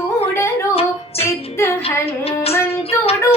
చూడరో పెద్ద హనుమంతుడు.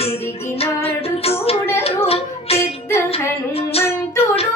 పెరిగినాడు చూడరో పెద్ద హనుమంతుడు.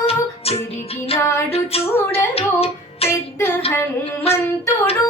పెరిగినాడు చూడరో పెద్ద హనుమంతుడు.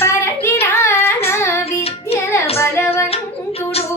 పరగిరాన విద్యల బలవంతుడు.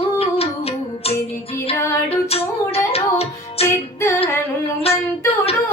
పెరిగినాడు చూడరో పెద్ద హనుమంతుడు.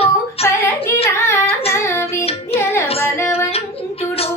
పరగిరాన విద్యల బలవంతుడు.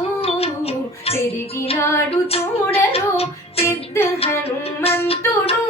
పెరిగినాడు చూడరో పెద్ద హనుమంతుడు.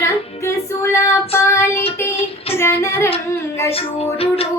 రక్కసుల పాలిటి రణరంగ శూరుడు.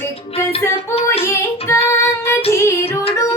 విక్కసపోయే కాంగధీరుడు.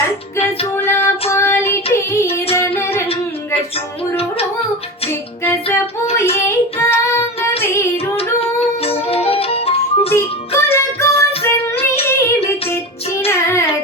రక్కసుల పాలిటి రణరంగ శూరుడు. విక్కసపోయే కాంగవీరుడు. దిక్కులకు సన్నిధి తెచ్చిన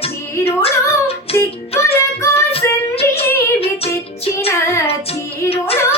ధీరుడు. దిక్కులకు సన్నిధి తెచ్చిన ధీరుడు.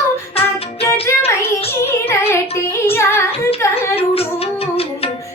అగ్గజమైనటి ఆకారుడు.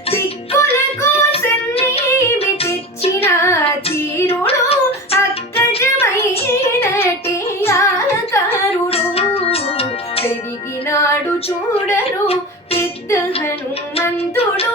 దిక్కులకు సన్నిధి తెచ్చిన ధీరుడు. అగ్గజమైనటి ఆకారుడు. పెరిగినాడు చూడరు పెద్ద హనుమంతుడు.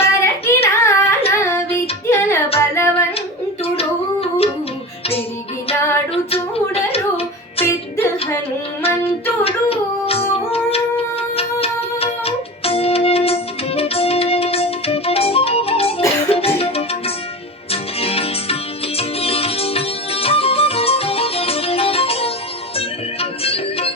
పరగిరాన విద్యల బలవంతుడు. పెరిగినాడు చూడరు పెద్ద హనుమంతుడు.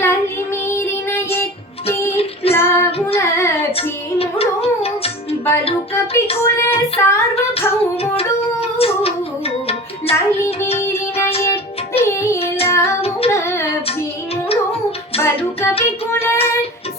లలి మీరిన ఎత్తి లాగుల భీముడు. బలుక పికుల సార్వభౌముడు. లలి మీరిన ఎత్తి లాగుల భీముడు. బలుక పికుల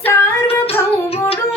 సార్వభౌముడు.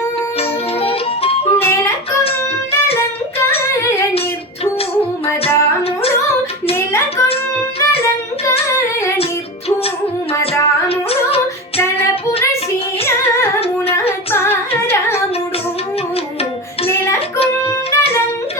నెలకొన్న లంక నిర్ధూమదాముడు. నెలకొన్న లంక నిర్ధూమదాముడు. తలపున శ్రీరామున పారాముడు. నెలకొన్న లంక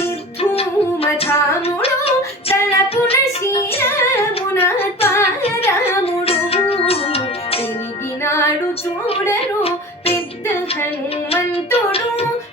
నిర్ధూమధాముడు. తలపున శ్రీరామున పారాముడు. పెరిగినాడు చూడరు పెద్ద హనుమంతుడు.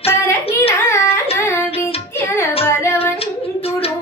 పరగిరాన విద్యల బలవంతుడు.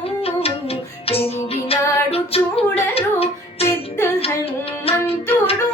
పెరిగినాడు చూడరు పెద్ద హనుమంతుడు.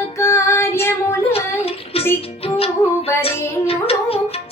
దేవకార్యముల దిక్కువరేణ్యుడు.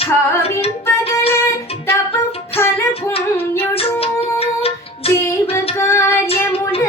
భావింపగల తపఫల పుణ్యుడు. దేవకార్యముల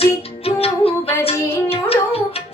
దిక్కువరేణ్యుడు.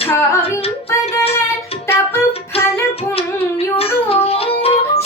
భావింపగల తపఫల పుణ్యుడు.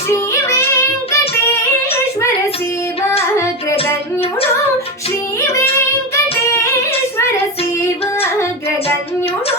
శ్రీ వెంకటేశ్వర సేవాగ్రగణ్యుడు. శ్రీ వెంకటేశ్వర సేవాగ్రగణ్యుడు.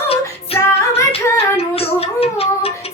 సావధానుడు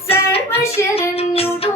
సర్వశరణ్యుడు.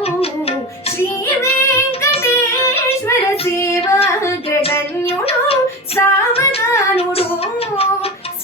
శ్రీ వెంకటేశ్వర సేవాగ్రగణ్యుడు. సావధానుడు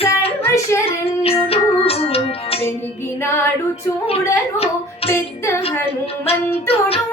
సర్వశరణ్యుడు. పెరిగినాడు చూడరు పెద్ద హనుమంతుడు.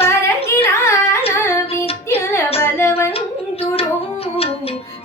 పరగిరాన విద్యల బలవంతుడు.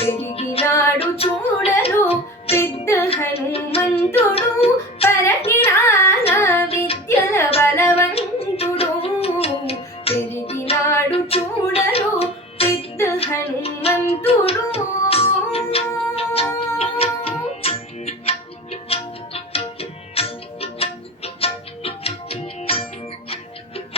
పెరిగినాడు చూడరు పెద్ద హనుమంతుడు. పరగిరాన విద్యల బలవంతుడు. పెరిగినాడు చూడరు పెద్ద హనుమంతుడు.